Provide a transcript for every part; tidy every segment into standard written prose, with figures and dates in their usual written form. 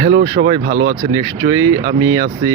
Hello, সবাই ভালো আছে নিশ্চয়ই। আমি আছি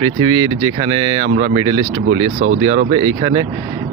পৃথিবীর যেখানে আমরা মিডল ইস্ট বলি, সৌদি আরবে। এইখানে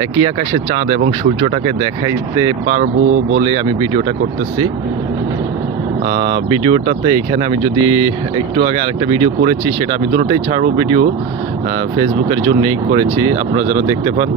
একই আকাশে চাঁদ এবং সূর্যটাকে দেখাইতে পারবো বলে আমি ভিডিওটা করতেছি। ভিডিওটাতে এখানে আমি যদি একটু আগে আরেকটা ভিডিও করেছি, সেটা আমি দুটোটাই ছাড়বো ভিডিও, ফেসবুকের জন্যেই করেছি, আপনারা যেন দেখতে পান।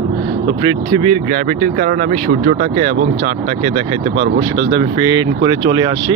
তো পৃথিবীর গ্র্যাভিটির কারণে আমি সূর্যটাকে এবং চাঁদটাকে দেখাইতে পারবো। সেটা যদি আমি ফ্রেন্ড করে চলে আসি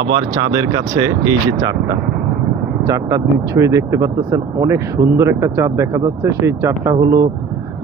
আবার চাঁদের কাছে, এই যে চাঁদটা নিশ্চয়ই দেখতে পাচ্ছেন, অনেক সুন্দর একটা চাঁদ দেখা যাচ্ছে। সেই চাঁদটা হলো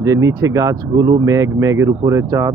যে নিচে গাছগুলো, মেঘের উপরে চাঁদ,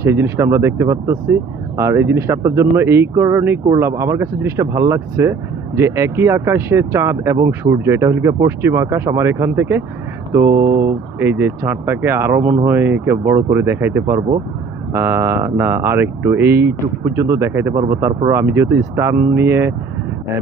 সেই জিনিসটা আমরা দেখতে পাচ্ছি। আর এই জিনিসটা আপনার জন্য এই কারণেই করলাম, আমার কাছে জিনিসটা ভালো লাগছে যে একই আকাশে চাঁদ এবং সূর্য। এটা হলো গিয়ে পশ্চিম আকাশ আমার এখান থেকে। তো এই যে চাঁদটাকে আরও মনে হয় বড় করে দেখাইতে পারবো, না আর একটু এইটুকু পর্যন্ত দেখাইতে পারবো। তারপর আমি যেহেতু স্টান নিয়ে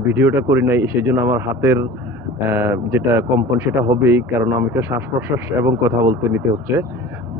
ভিডিওটা করি নাই, সেই জন্য আমার হাতের যেটা কম্পন সেটা হবেই, কারণ আমাকে শ্বাস প্রশ্বাস এবং কথা বলতে নিতে হচ্ছে,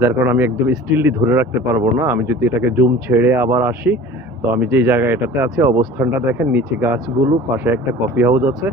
যার কারণে আমি একদম স্টিললি ধরে রাখতে পারবো না। আমি যদি এটাকে জুম ছেড়ে আবার আসি, তো আমি যেই জায়গায় এটাতে আছি অবস্থানটা দেখেন, নিচে গাছগুলো, পাশে একটা কফি হাউস আছে,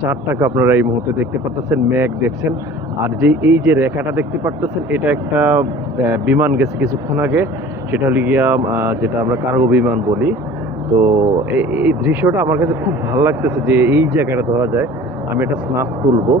চাঁদটাকে আপনারা এই মুহূর্তে দেখতে পাচ্ছেন, মেঘ দেখছেন। আর এই যে রেখাটা দেখতে পাচ্ছেন, এটা একটা বিমান গেছে কিছুক্ষণ আগে, সেটা হলো গিয়া যেটা আমরা কার্গো বিমান বলি। তো এই দৃশ্যটা আমার কাছে খুব ভালো লাগতেছে যে এই জায়গাটা ধরা যায়। আমি একটা স্ন্যাপ তুলবো,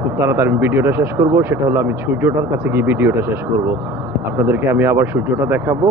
খুব তাড়াতাড়ি আমি ভিডিওটা শেষ করব। সেটা হলো আমি সূর্যটার কাছে গিয়ে ভিডিওটা শেষ করব, আপনাদেরকে আমি আবার সূর্যটা দেখাবো।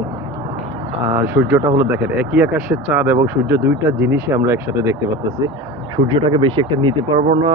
আর সূর্যটা হলো দেখেন, একই আকাশে চাঁদ এবং সূর্য, দুইটা জিনিসই আমরা একসাথে দেখতে পাচ্ছি। সূর্যটাকে বেশি একটা নিতে পারবো না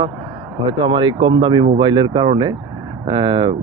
হয়তো আমার এই কম দামি মোবাইলের কারণে,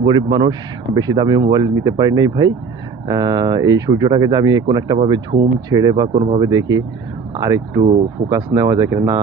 গরিব মানুষ, বেশি দামি মোবাইল নিতে পারি নাই ভাই। এই সূর্যটাকে যে আমি কোনো একটাভাবে ঝুম ছেড়ে বা কোনোভাবে দেখি আর একটু ফোকাস নেওয়া যায় কিনা, না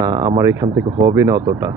না আমার এখান থেকে হবে না অতটা।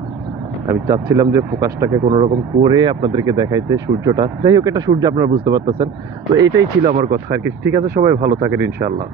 আমি চাচ্ছিলাম যে ফোকাসটাকে কোনো রকম করে আপনাদেরকে দেখাইতে সূর্যটা। যাই হোক, এটা সূর্য, আপনারা বুঝতে পারতেছেন। তো এইটাই ছিল আমার কথা আর কি। ঠিক আছে, সবাই ভালো থাকেন ইনশাআল্লাহ।